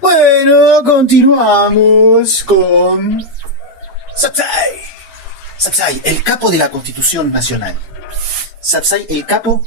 Bueno, continuamos con Sapsay. Sapsay, el capo de la Constitución Nacional. Sapsay, el capo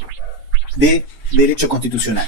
de Derecho Constitucional.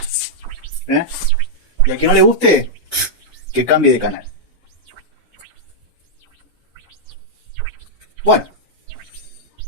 Y al que no le guste, que cambie de canal. Bueno,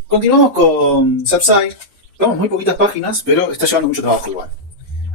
continuamos con Sapsay. Vamos muy poquitas páginas, pero está llevando mucho trabajo igual.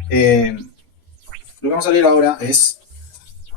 Lo que vamos a leer ahora es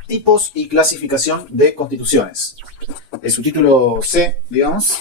tipos y clasificación de constituciones. El subtítulo C, digamos.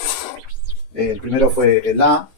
El primero fue el A,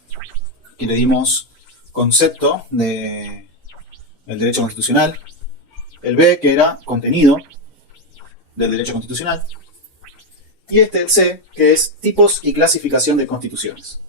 y le dimos concepto del derecho constitucional. El B, que era contenido del derecho constitucional. Y el C, que es tipos y clasificación de constituciones.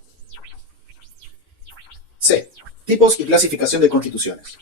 C. Tipos y clasificación de constituciones.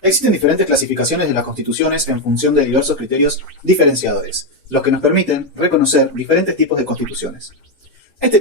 Existen diferentes clasificaciones de las constituciones en función de diversos criterios diferenciadores, los que nos permiten reconocer diferentes tipos de constituciones. Este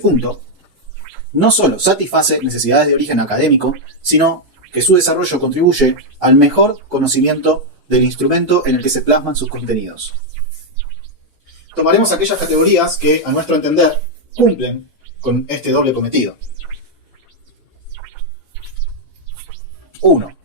punto, no solo satisface necesidades de origen académico, sino que su desarrollo contribuye al mejor conocimiento del instrumento en el que se plasman sus contenidos. Tomaremos aquellas categorías que, a nuestro entender, cumplen con este doble cometido. 1.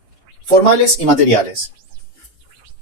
Formales y materiales.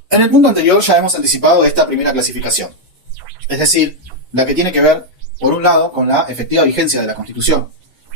En el punto anterior ya hemos anticipado esta primera clasificación, es decir, la que tiene que ver, por un lado, con la efectiva vigencia de la Constitución,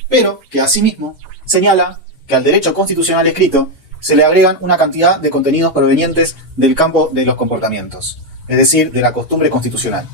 pero que asimismo señala que al derecho constitucional escrito se le agregan una cantidad de contenidos provenientes del campo de los comportamientos, es decir, de la costumbre constitucional.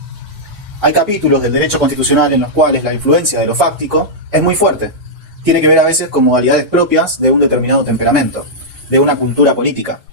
Hay capítulos del derecho constitucional en los cuales la influencia de lo fáctico es muy fuerte. Tiene que ver a veces con modalidades propias de un determinado temperamento, de una cultura política.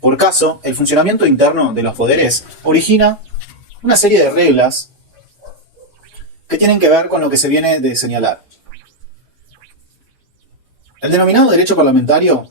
Por caso, el funcionamiento interno de los poderes origina una serie de reglas que tienen que ver con lo que se viene de señalar. El denominado derecho parlamentario,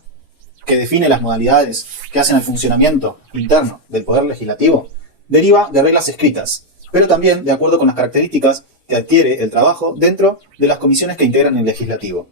que define las modalidades que hacen el funcionamiento interno del poder legislativo, deriva de reglas escritas, pero también de acuerdo con las características que adquiere el trabajo dentro de las comisiones que integran el legislativo.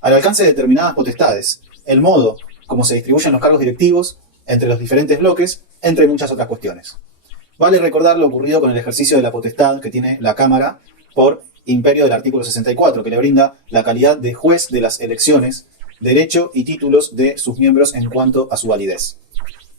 Al alcance de determinadas potestades, el modo como se distribuyen los cargos directivos entre los diferentes bloques, entre muchas otras cuestiones. Vale recordar lo ocurrido con el ejercicio de la potestad que tiene la Cámara por imperio del artículo 64, que le brinda la calidad de juez de las elecciones, derecho y títulos de sus miembros en cuanto a su validez.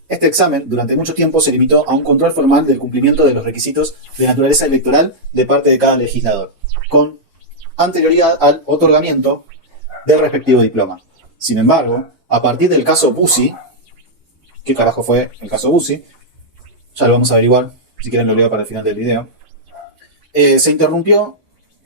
Este examen, durante mucho tiempo, se limitó a un control formal del cumplimiento de los requisitos de naturaleza electoral de parte de cada legislador, con anterioridad al otorgamiento del respectivo diploma. Sin embargo, a partir del caso Bussi, ¿qué carajo fue el caso Bussi? Ya lo vamos a averiguar, si quieren lo leo para el final del video. Se interrumpió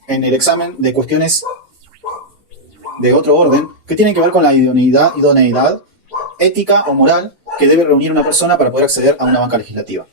en el examen de cuestiones de otro orden que tienen que ver con la idoneidad ética o moral que debe reunir una persona para poder acceder a una banca legislativa.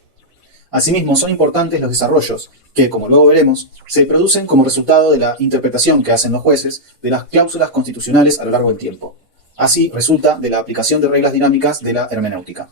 Asimismo, son importantes los desarrollos que, como luego veremos, se producen como resultado de la interpretación que hacen los jueces de las cláusulas constitucionales a lo largo del tiempo. Así resulta de la aplicación de reglas dinámicas de la hermenéutica.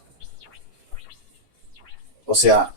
O sea,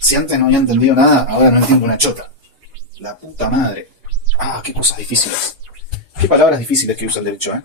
si antes no había entendido nada, ahora no entiendo una chota. La puta madre. Ah, qué cosas difíciles. Qué palabras difíciles que usa el derecho, ¿eh?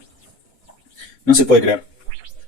No se puede creer.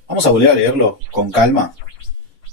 Vamos a volver a leerlo con calma,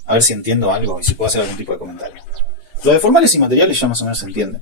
a ver si entiendo algo y si puedo hacer algún tipo de comentario. Lo de formales y materiales ya más o menos se entiende.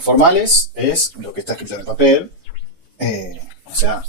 Formales es lo que está escrito en el papel, o sea,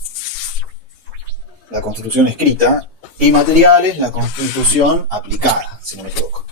la Constitución escrita, y materiales, la Constitución aplicada, si no me equivoco.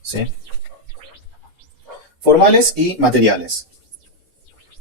¿Sí? Formales y materiales.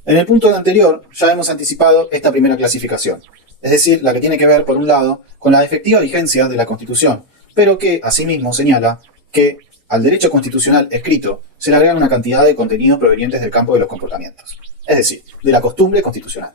En el punto anterior ya hemos anticipado esta primera clasificación, es decir, la que tiene que ver, por un lado, con la efectiva vigencia de la Constitución, pero que, asimismo, señala que al derecho constitucional escrito se le agrega una cantidad de contenidos provenientes del campo de los comportamientos, es decir, de la costumbre constitucional.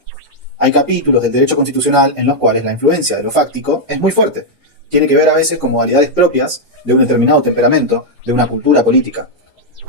Hay capítulos del derecho constitucional en los cuales la influencia de lo fáctico es muy fuerte. Tiene que ver a veces con modalidades propias de un determinado temperamento, de una cultura política.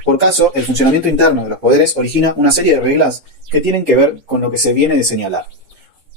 Por caso, el funcionamiento interno de los poderes origina una serie de reglas que tienen que ver con lo que se viene de señalar.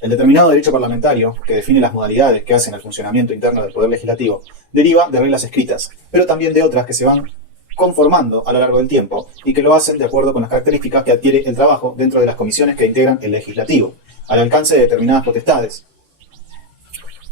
El determinado derecho parlamentario, que define las modalidades que hacen el funcionamiento interno del Poder Legislativo, deriva de reglas escritas, pero también de otras que se van conformando a lo largo del tiempo y que lo hacen de acuerdo con las características que adquiere el trabajo dentro de las comisiones que integran el legislativo, al alcance de determinadas potestades.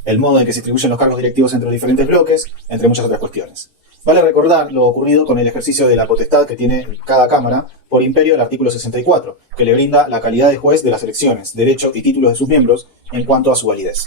el modo en que se distribuyen los cargos directivos entre los diferentes bloques, entre muchas otras cuestiones. Vale recordar lo ocurrido con el ejercicio de la potestad que tiene cada Cámara por imperio del artículo 64, que le brinda la calidad de juez de las elecciones, derecho y títulos de sus miembros en cuanto a su validez.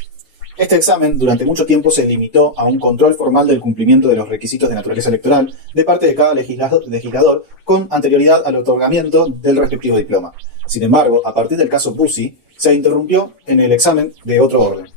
Este examen durante mucho tiempo se limitó a un control formal del cumplimiento de los requisitos de naturaleza electoral de parte de cada legislador con anterioridad al otorgamiento del respectivo diploma. Sin embargo, a partir del caso Bussi, se interrumpió en el examen de otro orden,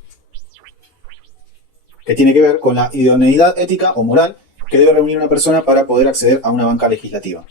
que tiene que ver con la idoneidad ética o moral que debe reunir una persona para poder acceder a una banca legislativa.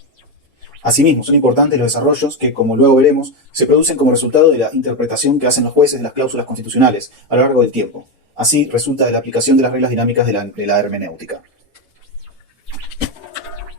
Asimismo, son importantes los desarrollos que, como luego veremos, se producen como resultado de la interpretación que hacen los jueces de las cláusulas constitucionales a lo largo del tiempo. Así resulta de la aplicación de las reglas dinámicas de la hermenéutica.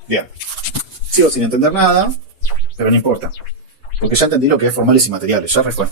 Bien. Sigo sin entender nada, pero no importa. Porque ya entendí lo que es formales y materiales, ya fue.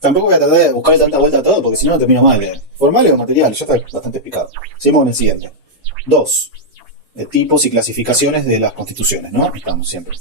Tampoco voy a tratar de buscar tanta vuelta a todo, porque si no, no termino mal de leer. Formales o materiales, ya está bastante explicado. Seguimos con el siguiente. 2. Tipos y clasificaciones de las constituciones, ¿no? Estamos siempre.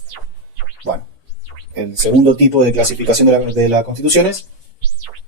Bueno, el segundo tipo de clasificación de las constituciones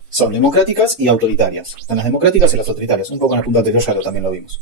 son democráticas y autoritarias. Están las democráticas y las autoritarias. Un poco en el punto anterior ya también lo vimos.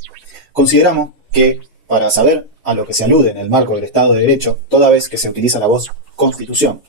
Consideramos que para saber a lo que se alude en el marco del Estado de Derecho, toda vez que se utiliza la voz Constitución,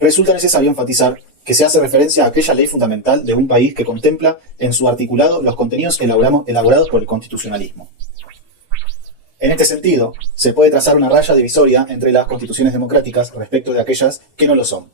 resulta necesario enfatizar que se hace referencia a aquella ley fundamental de un país que contempla en su articulado los contenidos elaborados por el constitucionalismo. En este sentido, se puede trazar una raya divisoria entre las constituciones democráticas respecto de aquellas que no lo son.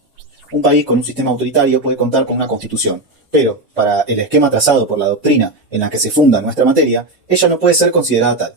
Un país con un sistema autoritario puede contar con una constitución, pero para el esquema trazado por la doctrina en la que se funda nuestra materia, ella no puede ser considerada tal.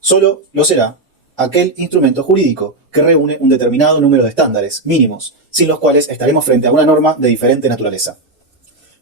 Solo lo será aquel instrumento jurídico que reúne un determinado número de estándares mínimos, sin los cuales estaremos frente a una norma de diferente naturaleza.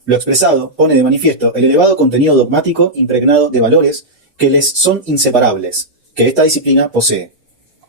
Lo expresado pone de manifiesto el elevado contenido dogmático impregnado de valores que les son inseparables, que esta disciplina posee.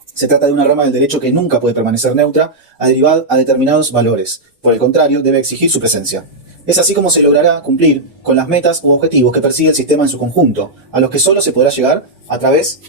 Se trata de una rama del derecho que nunca puede permanecer neutra a determinados valores. Por el contrario, debe exigir su presencia. Es así como se logrará cumplir con las metas u objetivos que persigue el sistema en su conjunto, a los que solo se podrá llegar a través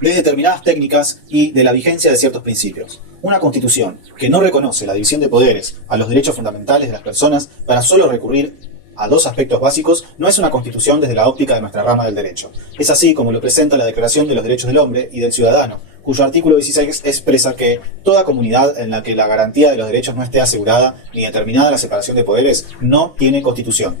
de determinadas técnicas y de la vigencia de ciertos principios. Una constitución que no reconoce la división de poderes a los derechos fundamentales de las personas para solo recurrir a dos aspectos básicos no es una constitución desde la óptica de nuestra rama del derecho. Es así como lo presenta la Declaración de los Derechos del Hombre y del Ciudadano, cuyo artículo 16 expresa que toda comunidad en la que la garantía de los derechos no esté asegurada ni determinada la separación de poderes no tiene constitución.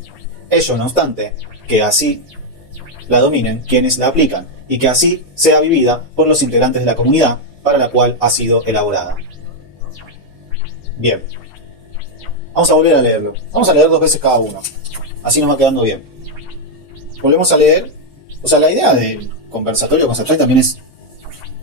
Ello, no obstante, que así la dominen quienes la aplican y que así sea vivida por los integrantes de la comunidad para la cual ha sido elaborada. Bien. Vamos a volver a leerlo. Vamos a leer 2 veces cada uno. Así nos va quedando bien. Volvemos a leer. O sea, la idea del conversatorio conceptual también es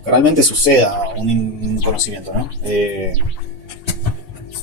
que realmente suceda un conocimiento, ¿no? Que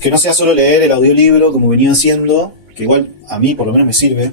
no sea solo leer el audiolibro como venía haciendo, que igual a mí por lo menos me sirve.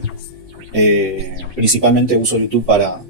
Principalmente uso YouTube para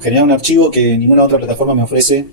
generar un archivo que ninguna otra plataforma me ofrece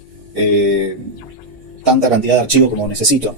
tanta cantidad de archivos como necesito.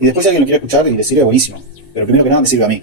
Y después si alguien lo quiere escuchar y le sirve, buenísimo. Pero primero que nada me sirve a mí,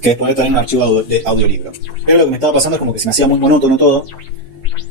que es poner también un archivo de audiolibro. Pero lo que me estaba pasando es como que se me hacía muy monótono todo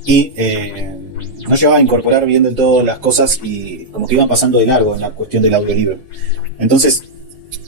y no llegaba a incorporar bien del todo las cosas y como que iban pasando de largo en la cuestión del audiolibro. Entonces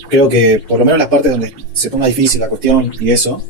creo que por lo menos las partes donde se ponga difícil la cuestión y eso,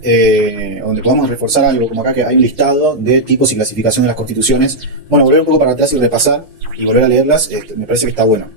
donde podamos reforzar algo, como acá que hay un listado de tipos y clasificación de las constituciones. Bueno, volver un poco para atrás y repasar y volver a leerlas, me parece que está bueno.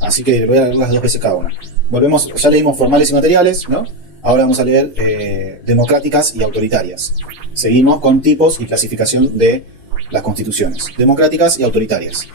Así que voy a leerlas 2 veces cada una. Volvemos, ya leímos formales y materiales, ¿no? Ahora vamos a leer democráticas y autoritarias. Seguimos con tipos y clasificación de las constituciones. Democráticas y autoritarias.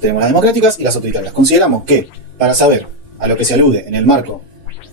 Tenemos las democráticas y las autoritarias. Consideramos que, para saber a lo que se alude en el marco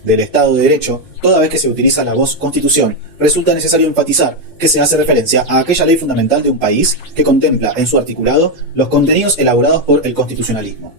del Estado de Derecho, toda vez que se utiliza la voz Constitución, resulta necesario enfatizar que se hace referencia a aquella ley fundamental de un país que contempla en su articulado los contenidos elaborados por el constitucionalismo.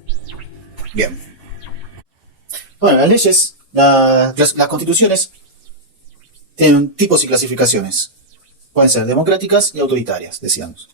Bien. Bueno, las leyes, las constituciones tienen tipos y clasificaciones. Pueden ser democráticas y autoritarias, decíamos.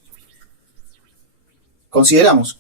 Consideramos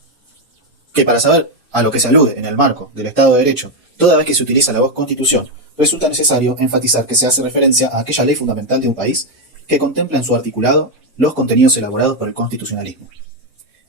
que para saber a lo que se alude en el marco del Estado de Derecho, toda vez que se utiliza la voz Constitución, resulta necesario enfatizar que se hace referencia a aquella ley fundamental de un país que contempla en su articulado los contenidos elaborados por el constitucionalismo.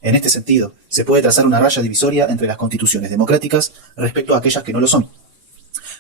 En este sentido, se puede trazar una raya divisoria entre las constituciones democráticas respecto a aquellas que no lo son.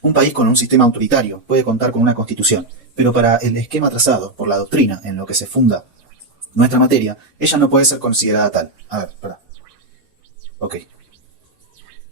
Un país con un sistema autoritario puede contar con una constitución, pero para el esquema trazado por la doctrina en lo que se funda nuestra materia, ella no puede ser considerada tal. A ver, espera. Ok.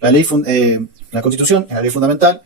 La Constitución es la ley fundamental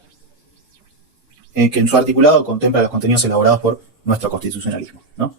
que en su articulado contempla los contenidos elaborados por nuestro constitucionalismo, ¿no?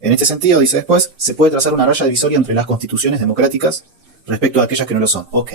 En este sentido, dice después, se puede trazar una raya divisoria entre las constituciones democráticas respecto a aquellas que no lo son. Ok.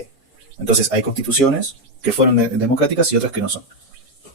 Entonces hay constituciones que fueron democráticas y otras que no son.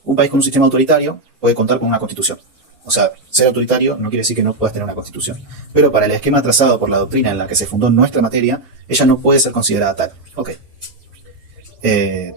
Un país con un sistema autoritario puede contar con una constitución. O sea, ser autoritario no quiere decir que no puedas tener una constitución. Pero para el esquema trazado por la doctrina en la que se fundó nuestra materia, ella no puede ser considerada tal. Ok.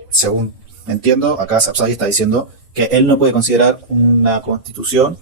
Según entiendo, acá Sapsay está diciendo que él no puede considerar una constitución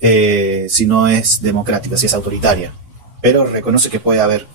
si no es democrática, si es autoritaria. Pero reconoce que puede haber...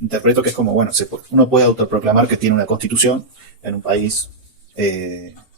interpreto que es como, bueno, uno puede autoproclamar que tiene una constitución en un país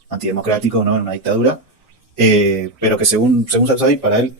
antidemocrático, ¿no? En una dictadura, pero que según Sapsay, para él,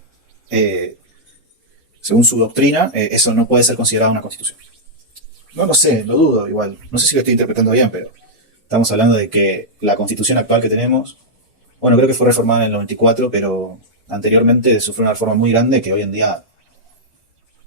según su doctrina, eso no puede ser considerado una constitución. No lo sé, lo dudo igual. No sé si lo estoy interpretando bien, pero estamos hablando de que la constitución actual que tenemos, bueno, creo que fue reformada en el 94, pero anteriormente sufrió una reforma muy grande que hoy en día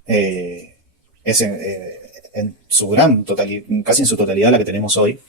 es en su gran totalidad, casi en su totalidad la que tenemos hoy,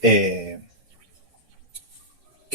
que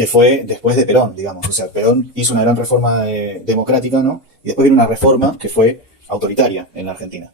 fue después de Perón, digamos. O sea, Perón hizo una gran reforma democrática, ¿no? Y después vino una reforma que fue autoritaria en la Argentina.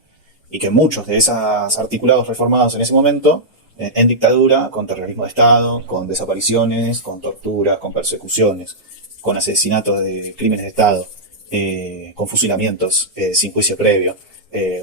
Y que muchos de esos articulados reformados en ese momento, en dictadura, con terrorismo de Estado, con desapariciones, con torturas, con persecuciones, con asesinatos de crímenes de Estado, con fusilamientos sin juicio previo,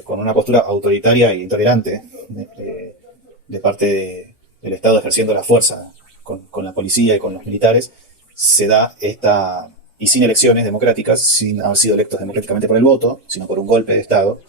con una postura autoritaria e intolerante de parte del Estado ejerciendo la fuerza con la policía y con los militares, se da esta, y sin elecciones democráticas, sin haber sido electos democráticamente por el voto, sino por un golpe de Estado,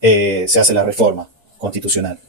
se hace la reforma constitucional.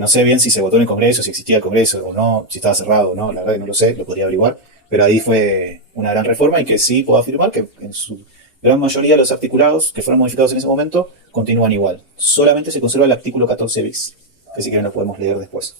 No sé bien si se votó en el Congreso, si existía el Congreso o no, si estaba cerrado o no, la verdad que no lo sé, lo podría averiguar, pero ahí fue una gran reforma y que sí puedo afirmar que en su gran mayoría los articulados que fueron modificados en ese momento continúan igual. Solamente se conserva el artículo 14 bis, que si quieren lo podemos leer después.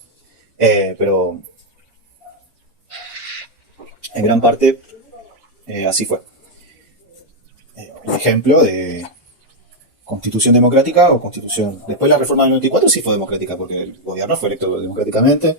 Pero en gran parte así fue. Un ejemplo de constitución democrática o constitución... Después la reforma del 94 sí fue democrática, porque el gobierno fue electo democráticamente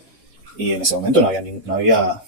y en ese momento no había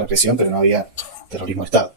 represión, pero no había terrorismo de Estado.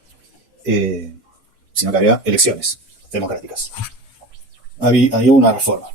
Sino que había elecciones democráticas. Había una reforma.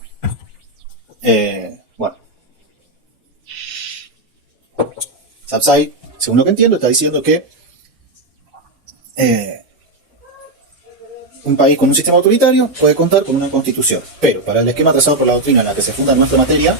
Bueno. Sapsay, según lo que entiendo, está diciendo que un país con un sistema autoritario puede contar con una constitución, pero para el esquema trazado por la doctrina en la que se funda nuestra materia,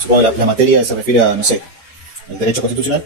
supongo que la materia se refiere a, no sé, el derecho constitucional,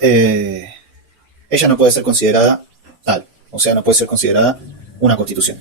ella no puede ser considerada tal, o sea, no puede ser considerada una constitución.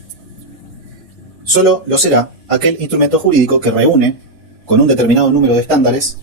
Solo lo será aquel instrumento jurídico que reúne con un determinado número de estándares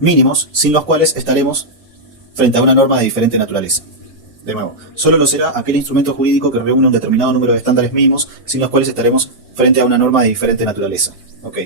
mínimos sin los cuales estaremos frente a una norma de diferente naturaleza. De nuevo, solo lo será aquel instrumento jurídico que reúne un determinado número de estándares mínimos sin los cuales estaremos frente a una norma de diferente naturaleza. Ok.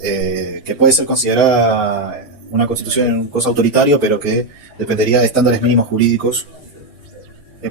Que puede ser considerada una constitución en un cosa autoritario, pero que dependería de estándares mínimos jurídicos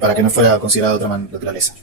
para que no fuera considerada de otra naturaleza.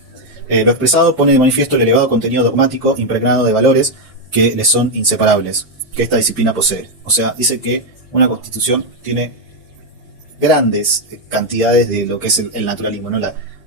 Lo expresado pone de manifiesto el elevado contenido dogmático impregnado de valores que le son inseparables, que esta disciplina posee. O sea, dice que una constitución tiene grandes cantidades de lo que es el naturalismo, ¿no?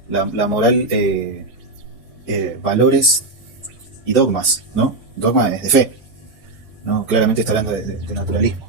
La moral, valores y dogmas, ¿no? Dogma es de fe, ¿no? Claramente está hablando de naturalismo,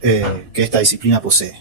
que esta disciplina posee.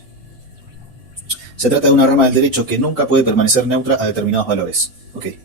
Se trata de una rama del derecho que nunca puede permanecer neutra a determinados valores. Okay.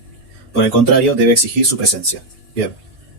Por el contrario, debe exigir su presencia. Bien.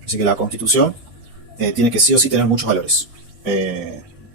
Así que la Constitución tiene que sí o sí tener muchos valores.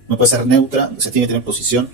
No puede ser neutra, se tiene que tener posición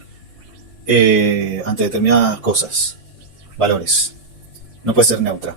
ante determinadas cosas, valores. No puede ser neutra.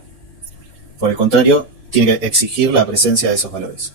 Por el contrario, tiene que exigir la presencia de esos valores.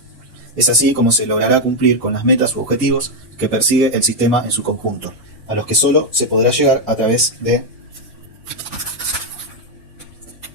Es así como se logrará cumplir con las metas u objetivos que persigue el sistema en su conjunto, a los que solo se podrá llegar a través de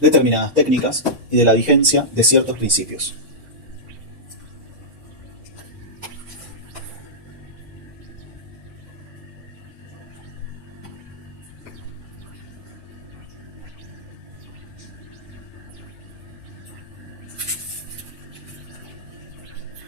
determinadas técnicas y de la vigencia de ciertos principios.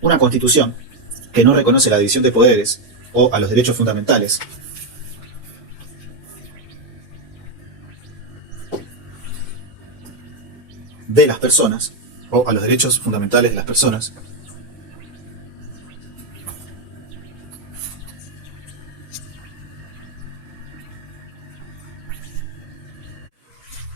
Una constitución que no reconoce la división de poderes o a los derechos fundamentales de las personas o a los derechos fundamentales de las personas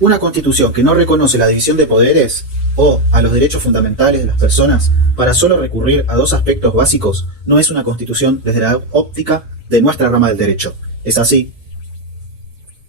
una constitución que no reconoce la división de poderes o a los derechos fundamentales de las personas para solo recurrir a dos aspectos básicos no es una constitución desde la óptica de nuestra rama del derecho. Es así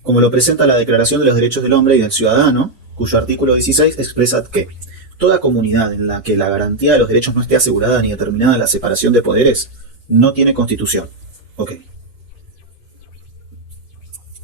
como lo presenta la Declaración de los Derechos del Hombre y del Ciudadano, cuyo artículo 16 expresa que toda comunidad en la que la garantía de los derechos no esté asegurada ni determinada la separación de poderes no tiene constitución. Ok.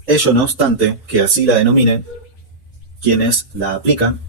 Ello no obstante que así la denominen quienes la aplican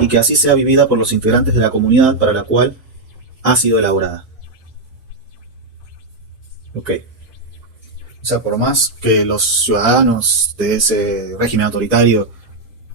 y que así sea vivida por los integrantes de la comunidad para la cual ha sido elaborada. Ok. O sea, por más que los ciudadanos de ese régimen autoritario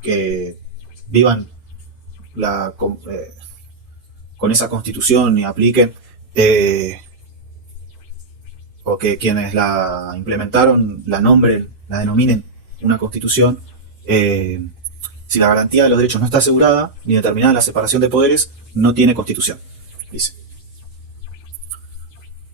que vivan con esa constitución y apliquen, o que quienes la implementaron la nombren, la denominen una constitución, si la garantía de los derechos no está asegurada ni determinada la separación de poderes, no tiene constitución, dice.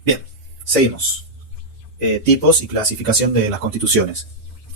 Bien, seguimos. Tipos y clasificación de las constituciones.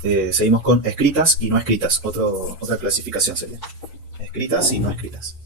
Seguimos con escritas y no escritas. Otra clasificación sería. Escritas y no escritas.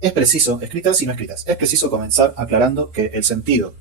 Es preciso, escritas y no escritas, es preciso comenzar aclarando que el sentido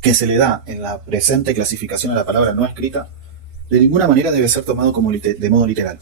que se le da en la presente clasificación a la palabra no escrita de ninguna manera debe ser tomado como de modo literal,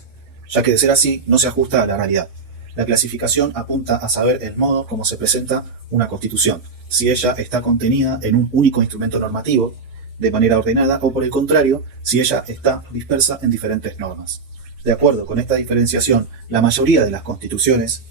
ya que de ser así no se ajusta a la realidad. La clasificación apunta a saber el modo como se presenta una constitución, si ella está contenida en un único instrumento normativo, de manera ordenada, o por el contrario, si ella está dispersa en diferentes normas. De acuerdo con esta diferenciación, la mayoría de las constituciones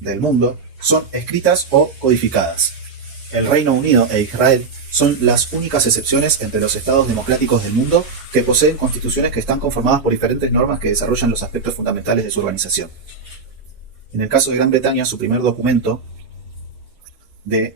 del mundo son escritas o codificadas. El Reino Unido e Israel son las únicas excepciones entre los estados democráticos del mundo que poseen constituciones que están conformadas por diferentes normas que desarrollan los aspectos fundamentales de su organización. En el caso de Gran Bretaña, su primer documento de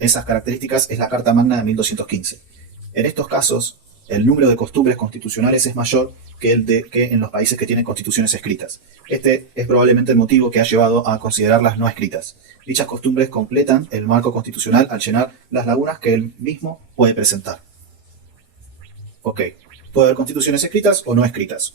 esas características es la Carta Magna de 1215. En estos casos, el número de costumbres constitucionales es mayor que en los países que tienen constituciones escritas. Este es probablemente el motivo que ha llevado a considerarlas no escritas. Dichas costumbres completan el marco constitucional al llenar las lagunas que él mismo puede presentar. Ok, puede haber constituciones escritas o no escritas.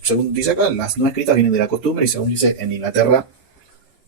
Según dice acá, las no escritas vienen de la costumbre y según dice en Inglaterra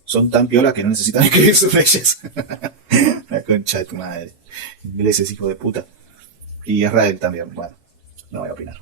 son tan piola que no necesitan escribir sus leyes. La concha de tu madre. Ingleses, hijo de puta. Y Israel también, bueno, no voy a opinar.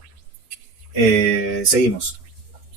Seguimos.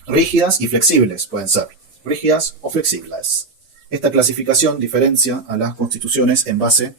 Rígidas y flexibles pueden ser. Rígidas o flexibles. Esta clasificación diferencia a las constituciones en base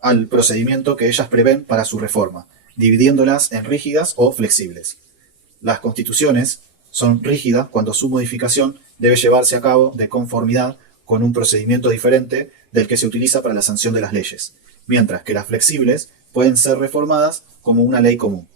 al procedimiento que ellas prevén para su reforma, dividiéndolas en rígidas o flexibles. Las constituciones son rígidas cuando su modificación debe llevarse a cabo de conformidad con un procedimiento diferente del que se utiliza para la sanción de las leyes, mientras que las flexibles pueden ser reformadas como una ley común.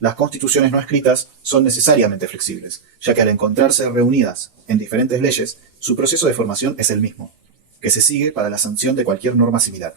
Las constituciones no escritas son necesariamente flexibles, ya que al encontrarse reunidas en diferentes leyes, su proceso de formación es el mismo, que se sigue para la sanción de cualquier norma similar.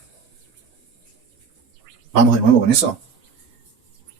¿Vamos de nuevo con eso?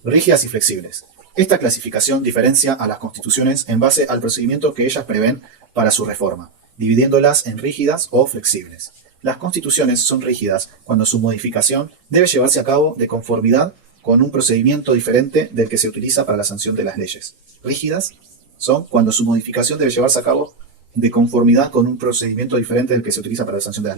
Rígidas y flexibles. Esta clasificación diferencia a las constituciones en base al procedimiento que ellas prevén para su reforma, dividiéndolas en rígidas o flexibles. Las constituciones son rígidas cuando su modificación debe llevarse a cabo de conformidad con un procedimiento diferente del que se utiliza para la sanción de las leyes. Rígidas son cuando su modificación debe llevarse a cabo de conformidad con un procedimiento diferente del que se utiliza para la sanción de las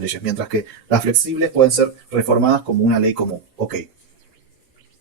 leyes, mientras que las flexibles pueden ser reformadas como una ley común. Ok,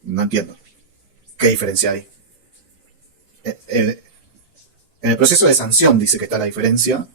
no entiendo. ¿Qué diferencia hay? En el proceso de sanción dice que está la diferencia.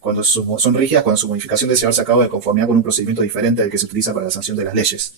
Cuando son rígidas, cuando su modificación debe llevarse a cabo de conformidad con un procedimiento diferente del que se utiliza para la sanción de las leyes.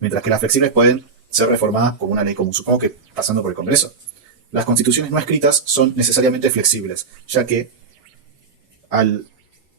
Mientras que las flexibles pueden ser reformadas como una ley común, supongo que pasando por el Congreso. Las constituciones no escritas son necesariamente flexibles, ya que al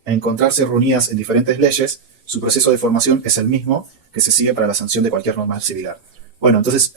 encontrarse reunidas en diferentes leyes, su proceso de formación es el mismo que se sigue para la sanción de cualquier norma similar. Bueno, entonces,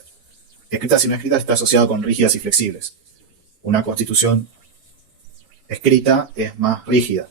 escritas y no escritas está asociado con rígidas y flexibles. Una constitución escrita es más rígida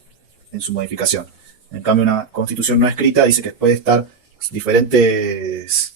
en su modificación. En cambio, una constitución no escrita dice que puede estar diferentes...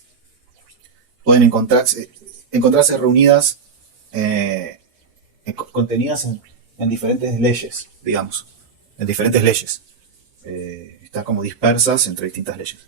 pueden encontrarse reunidas, contenidas en diferentes leyes, digamos. En diferentes leyes. Están como dispersas entre distintas leyes.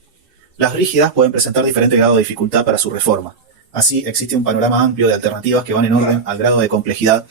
Las rígidas pueden presentar diferente grado de dificultad para su reforma. Así, existe un panorama amplio de alternativas que van en orden al grado de complejidad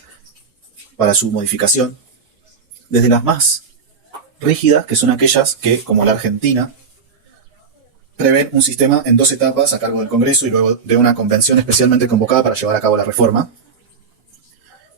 para su modificación, desde las más rígidas, que son aquellas que, como la Argentina, prevén un sistema en 2 etapas a cargo del Congreso y luego de una convención especialmente convocada para llevar a cabo la reforma,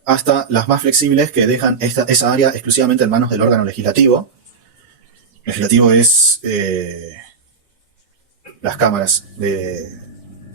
hasta las más flexibles que dejan esa área exclusivamente en manos del órgano legislativo. Legislativo es las cámaras de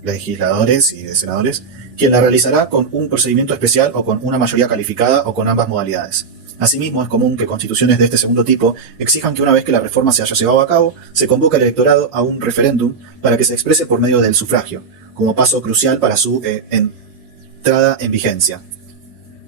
legisladores y de senadores, quien la realizará con un procedimiento especial o con una mayoría calificada o con ambas modalidades. Asimismo, es común que constituciones de este segundo tipo exijan que una vez que la reforma se haya llevado a cabo, se convoque al electorado a un referéndum para que se exprese por medio del sufragio, como paso crucial para su entrada en vigencia.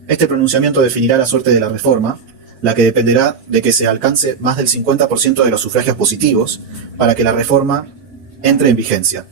Este pronunciamiento definirá la suerte de la reforma, la que dependerá de que se alcance más del 50% de los sufragios positivos para que la reforma entre en vigencia.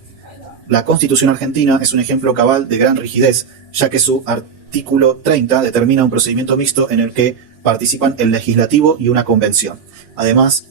La Constitución argentina es un ejemplo cabal de gran rigidez, ya que su artículo 30 determina un procedimiento mixto en el que participan el legislativo y una convención. Además,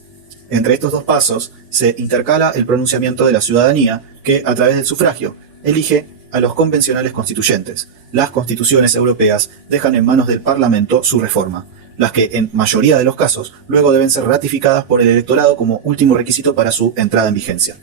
entre estos 2 pasos se intercala el pronunciamiento de la ciudadanía que, a través del sufragio, elige a los convencionales constituyentes. Las constituciones europeas dejan en manos del Parlamento su reforma, las que, en mayoría de los casos, luego deben ser ratificadas por el electorado como último requisito para su entrada en vigencia.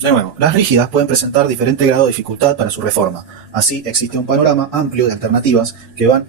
De nuevo, las rígidas pueden presentar diferente grado de dificultad para su reforma. Así, existe un panorama amplio de alternativas que van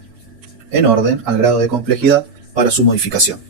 en orden al grado de complejidad para su modificación.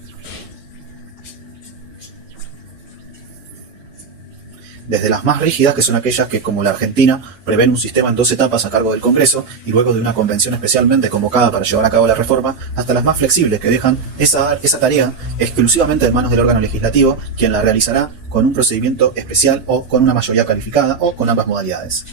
Desde las más rígidas, que son aquellas que, como la Argentina, prevén un sistema en 2 etapas a cargo del Congreso y luego de una convención especialmente convocada para llevar a cabo la reforma, hasta las más flexibles, que dejan esa tarea exclusivamente en manos del órgano legislativo, quien la realizará con un procedimiento especial o con una mayoría calificada o con ambas modalidades.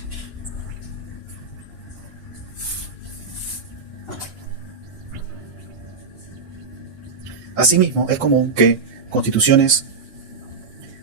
Asimismo, es común que constituciones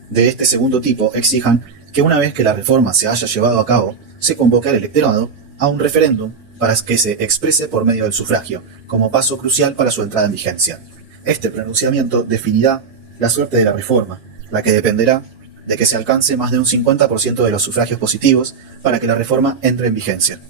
de este segundo tipo exijan que una vez que la reforma se haya llevado a cabo, se convoque al electorado a un referéndum para que se exprese por medio del sufragio, como paso crucial para su entrada en vigencia. Este pronunciamiento definirá la suerte de la reforma, la que dependerá de que se alcance más de un 50% de los sufragios positivos para que la reforma entre en vigencia.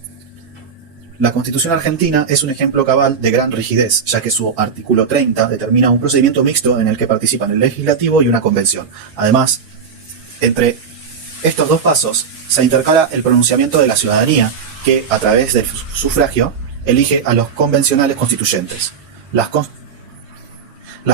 La Constitución argentina es un ejemplo cabal de gran rigidez, ya que su artículo 30 determina un procedimiento mixto en el que participan el legislativo y una convención. Además, entre estos 2 pasos se intercala el pronunciamiento de la ciudadanía, que, a través del sufragio, elige a los convencionales constituyentes. Las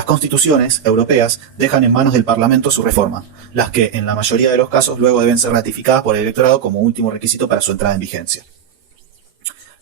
constituciones europeas dejan en manos del Parlamento su reforma, las que, en la mayoría de los casos, luego deben ser ratificadas por el electorado como último requisito para su entrada en vigencia.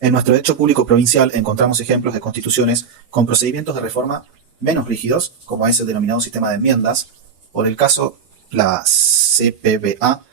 En nuestro derecho público provincial encontramos ejemplos de constituciones con procedimientos de reforma menos rígidos, como es el denominado sistema de enmiendas, por el caso la CPBA,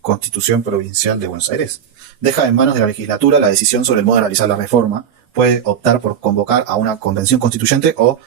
Constitución Provincial de Buenos Aires. Deja en manos de la legislatura la decisión sobre el modo de realizar la reforma, puede optar por convocar a una convención constituyente o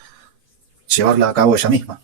llevarla a cabo ella misma.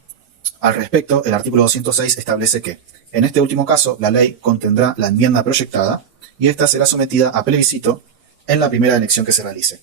Al respecto, el artículo 206 establece que, en este último caso, la ley contendrá la enmienda proyectada y ésta será sometida a plebiscito en la primera elección que se realice.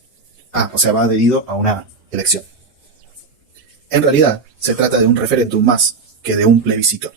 O sea, va adherido a una elección. En realidad, se trata de un referéndum más que de un plebiscito,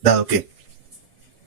dado que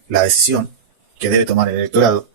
la decisión que debe tomar el electorado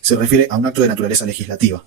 se refiere a un acto de naturaleza legislativa,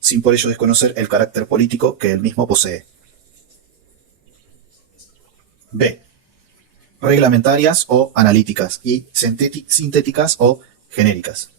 sin por ello desconocer el carácter político que el mismo posee. B. Reglamentarias o analíticas y sintéticas o genéricas.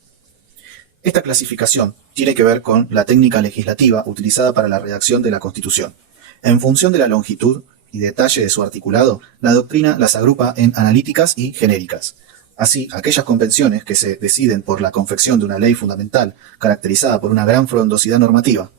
Esta clasificación tiene que ver con la técnica legislativa utilizada para la redacción de la Constitución. En función de la longitud y detalle de su articulado, la doctrina las agrupa en analíticas y genéricas. Así, aquellas convenciones que se deciden por la confección de una ley fundamental caracterizada por una gran frondosidad normativa,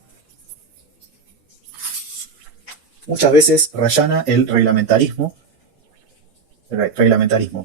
muchas veces rayana el reglamentarismo,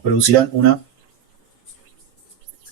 producirán una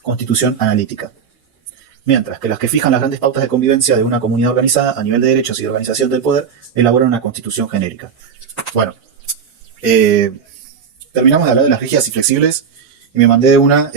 constitución analítica. Mientras que las que fijan las grandes pautas de convivencia de una comunidad organizada a nivel de derechos y de organización del poder elaboran una constitución genérica. Bueno, terminamos de hablar de las rígidas y flexibles y me mandé una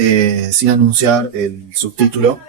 sin anunciar el subtítulo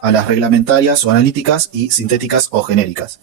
a las reglamentarias o analíticas y sintéticas o genéricas.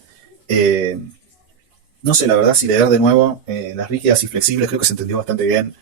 No sé la verdad si leer de nuevo las rígidas y flexibles, creo que se entendió bastante bien.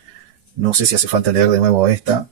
No sé si hace falta leer de nuevo esta.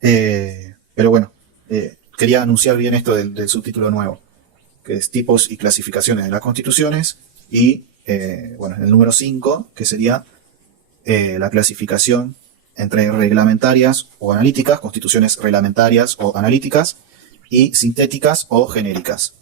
Pero bueno, quería anunciar bien esto del subtítulo nuevo, que es tipos y clasificaciones de las constituciones, y bueno, el número 5, que sería la clasificación entre reglamentarias o analíticas, constituciones reglamentarias o analíticas, y sintéticas o genéricas.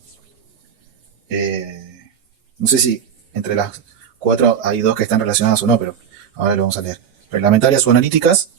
No sé si entre las 4 hay 2 que están relacionadas o no, pero ahora lo vamos a leer. Reglamentarias o analíticas,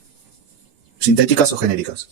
sintéticas o genéricas.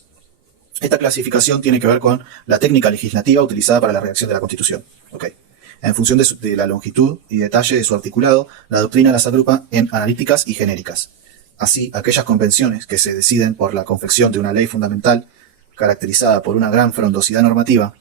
Esta clasificación tiene que ver con la técnica legislativa utilizada para la redacción de la Constitución. Okay. En función de la longitud y detalle de su articulado, la doctrina las agrupa en analíticas y genéricas. Así, aquellas convenciones que se deciden por la confección de una ley fundamental caracterizada por una gran frondosidad normativa,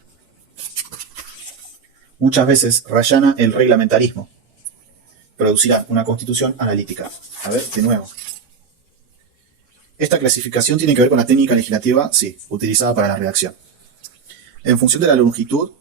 muchas veces rayana el reglamentarismo, producirán una constitución analítica. A ver, de nuevo. Esta clasificación tiene que ver con la técnica legislativa, sí, utilizada para la redacción. En función de la longitud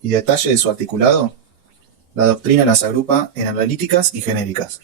y detalle de su articulado, la doctrina las agrupa en analíticas y genéricas.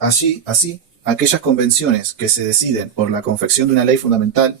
Así, aquellas convenciones que se deciden por la confección de una ley fundamental,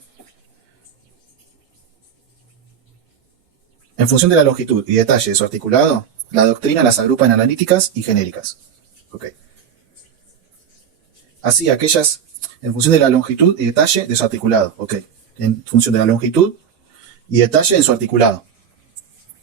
en función de la longitud y detalle de su articulado, la doctrina las agrupa en analíticas y genéricas. Okay. Así, aquellas, en función de la longitud y detalle de su articulado. Ok. En función de la longitud y detalle en su articulado.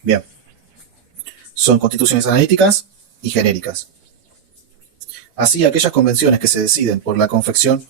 Bien. Son constituciones analíticas y genéricas. Así, aquellas convenciones que se deciden por la confección.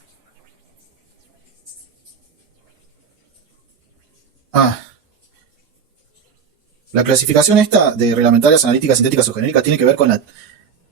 La clasificación esta de reglamentarias, analíticas, sintéticas o genéricas tiene que ver con la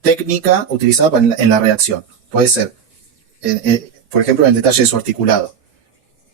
técnica utilizada en la redacción. Puede ser, por ejemplo, en el detalle de su articulado.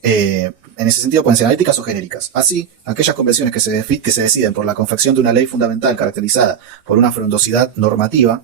En ese sentido pueden ser analíticas o genéricas. Así, aquellas convenciones que se deciden por la confección de una ley fundamental caracterizada por una frondosidad normativa,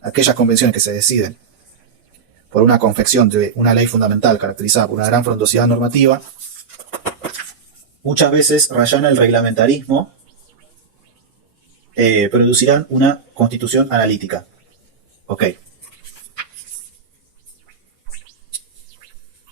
aquellas convenciones que se deciden por una confección de una ley fundamental caracterizada por una gran frondosidad normativa, muchas veces rayana el reglamentarismo, producirán una constitución analítica. Ok.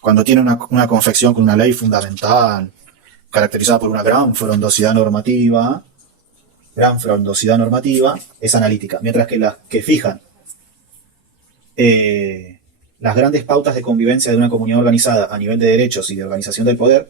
Cuando tiene una confección con una ley fundamental caracterizada por una gran frondosidad normativa, es analítica. Mientras que las que fijan las grandes pautas de convivencia de una comunidad organizada a nivel de derechos y de organización del poder,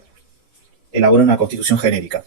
elaboran una constitución genérica.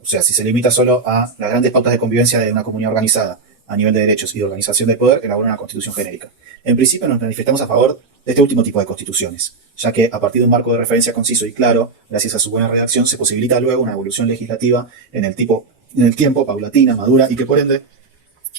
O sea, si se limita solo a las grandes pautas de convivencia de una comunidad organizada a nivel de derechos y de organización del poder, elabora una constitución genérica. En principio nos manifestamos a favor de este último tipo de constituciones, ya que a partir de un marco de referencia conciso y claro, gracias a su buena redacción, se posibilita luego una evolución legislativa en el tiempo, paulatina, madura, y que por ende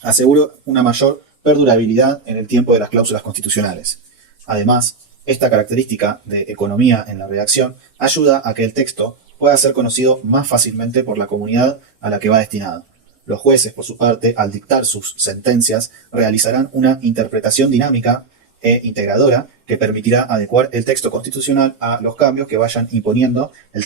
asegura una mayor perdurabilidad en el tiempo de las cláusulas constitucionales. Además, esta característica de economía en la redacción ayuda a que el texto pueda ser conocido más fácilmente por la comunidad a la que va destinado. Los jueces, por su parte, al dictar sus sentencias, realizarán una interpretación dinámica e integradora que permitirá adecuar el texto constitucional a los cambios que vayan imponiendo el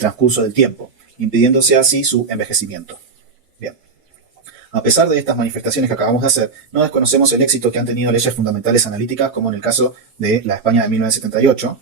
transcurso del tiempo, impidiéndose así su envejecimiento. Bien. A pesar de estas manifestaciones que acabamos de hacer, no desconocemos el éxito que han tenido leyes fundamentales analíticas, como en el caso de la España de 1978,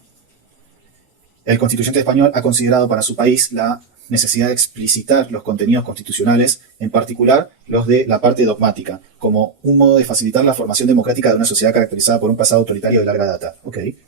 El constituyente español ha considerado para su país la necesidad de explicitar los contenidos constitucionales, en particular los de la parte dogmática, como un modo de facilitar la formación democrática de una sociedad caracterizada por un pasado autoritario de larga data. Okay.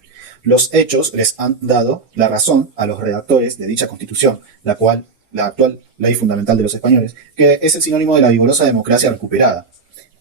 Los hechos les han dado la razón a los redactores de dicha constitución, la actual ley fundamental de los españoles, que es el sinónimo de la vigorosa democracia recuperada.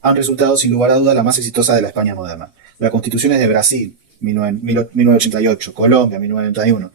Han resultado sin lugar a duda la más exitosa de la España moderna. Las constituciones de Brasil, 1988, Colombia, 1991,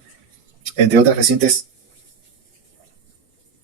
entre otras recientes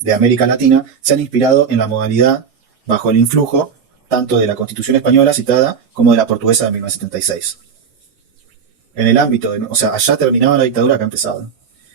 de América Latina, se han inspirado en la modalidad bajo el influjo tanto de la Constitución española citada como de la portuguesa de 1976. En el ámbito allá terminaba la dictadura que ha empezado.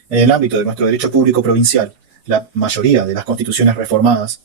En el ámbito de nuestro derecho público provincial, la mayoría de las constituciones reformadas,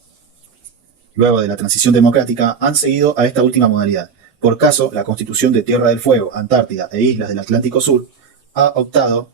luego de la transición democrática, han seguido a esta última modalidad. Por caso, la Constitución de Tierra del Fuego, Antártida e Islas del Atlántico Sur ha optado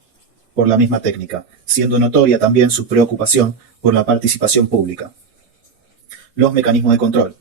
por la misma técnica, siendo notoria también su preocupación por la participación pública, los mecanismos de control,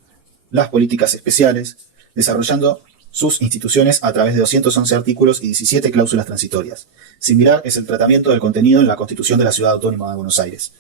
las políticas especiales, desarrollando sus instituciones a través de 211 artículos y 17 cláusulas transitorias. Similar es el tratamiento del contenido en la Constitución de la Ciudad Autónoma de Buenos Aires,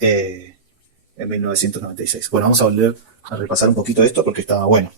en 1996. Bueno, vamos a volver a repasar un poquito esto porque estaba bueno.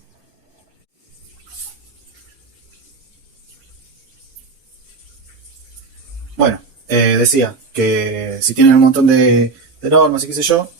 Bueno, decía que si tienen un montón de normas y qué sé yo,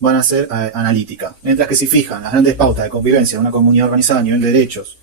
van a ser analítica. Mientras que si fijan las grandes pautas de convivencia de una comunidad organizada a nivel de derechos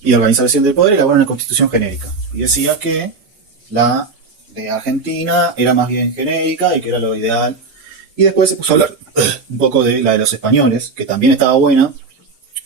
y de organización del poder, elaboran una constitución genérica. Y decía que la de Argentina era más bien genérica y que era lo ideal. Y después se puso a hablar un poco de la de los españoles, que también estaba buena,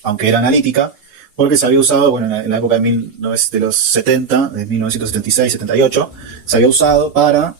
aunque era analítica, porque se había usado, en la época de los 70, de 1976-78, se había usado para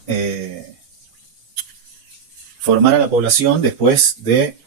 formar a la población después de,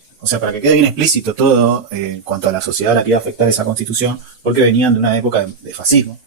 para que quede bien explícito todo en cuanto a la sociedad a la que iba a afectar esa constitución, porque venían de una época de fascismo.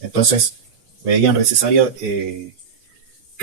Entonces, veían necesario que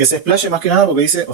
se explaye más que nada porque dice,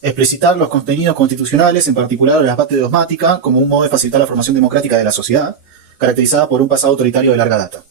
explicitar los contenidos constitucionales, en particular la parte dogmática, como un modo de facilitar la formación democrática de la sociedad, caracterizada por un pasado autoritario de larga data.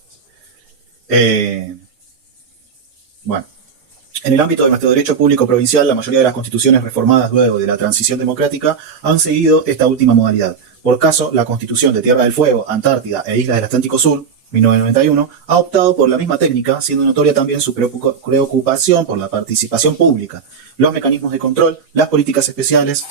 En el ámbito de nuestro derecho público provincial, la mayoría de las constituciones reformadas luego de la transición democrática han seguido esta última modalidad. Por caso, la Constitución de Tierra del Fuego, Antártida e Islas del Atlántico Sur, 1991, ha optado por la misma técnica, siendo notoria también su preocupación por la participación pública, los mecanismos de control, las políticas especiales,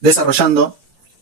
desarrollando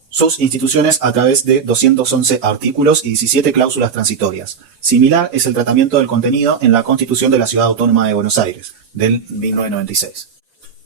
sus instituciones a través de 211 artículos y 17 cláusulas transitorias. Similar es el tratamiento del contenido en la Constitución de la Ciudad Autónoma de Buenos Aires, del 1996.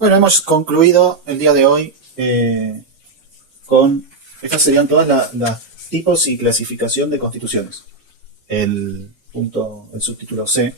Bueno, hemos concluido el día de hoy con... Estas serían todas las tipos y clasificación de constituciones. El subtítulo C,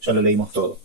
ya lo leímos todo.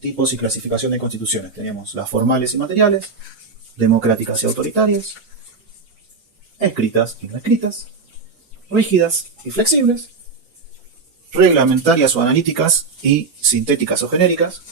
Tipos y clasificación de constituciones. Teníamos las formales y materiales, democráticas y autoritarias, escritas y no escritas, rígidas y flexibles, reglamentarias o analíticas y sintéticas o genéricas.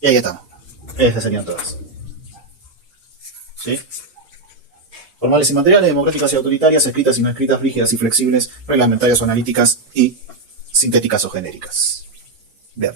Y ahí estamos. Estas serían todas. ¿Sí? Formales y materiales, democráticas y autoritarias, escritas y no escritas, rígidas y flexibles, reglamentarias o analíticas y sintéticas o genéricas. Bien.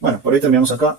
Por hoy terminamos acá.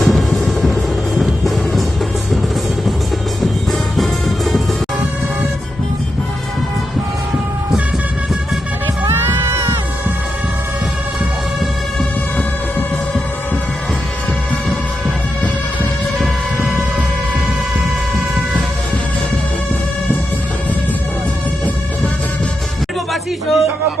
Abrimos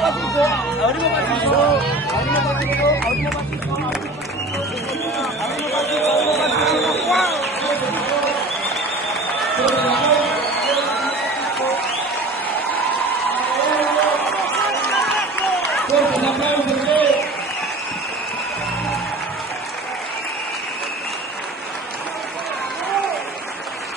pasillo, abrimos pasillo, abrimos pasillo, abrimos pasillo,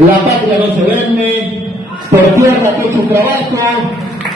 La patria no se vende, por tierra, por su trabajo,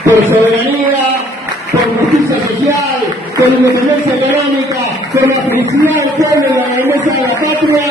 por soberanía, por justicia social, por independencia económica, por la felicidad del pueblo y la grandeza de la patria,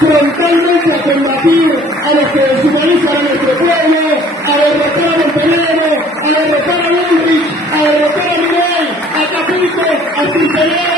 frontalmente a combatir a los que deshumanizan a nuestro pueblo, a derrotar a Montenegro, a derrotar a Ulrich, a derrotar a Miguel, a Capito, a Cicerón.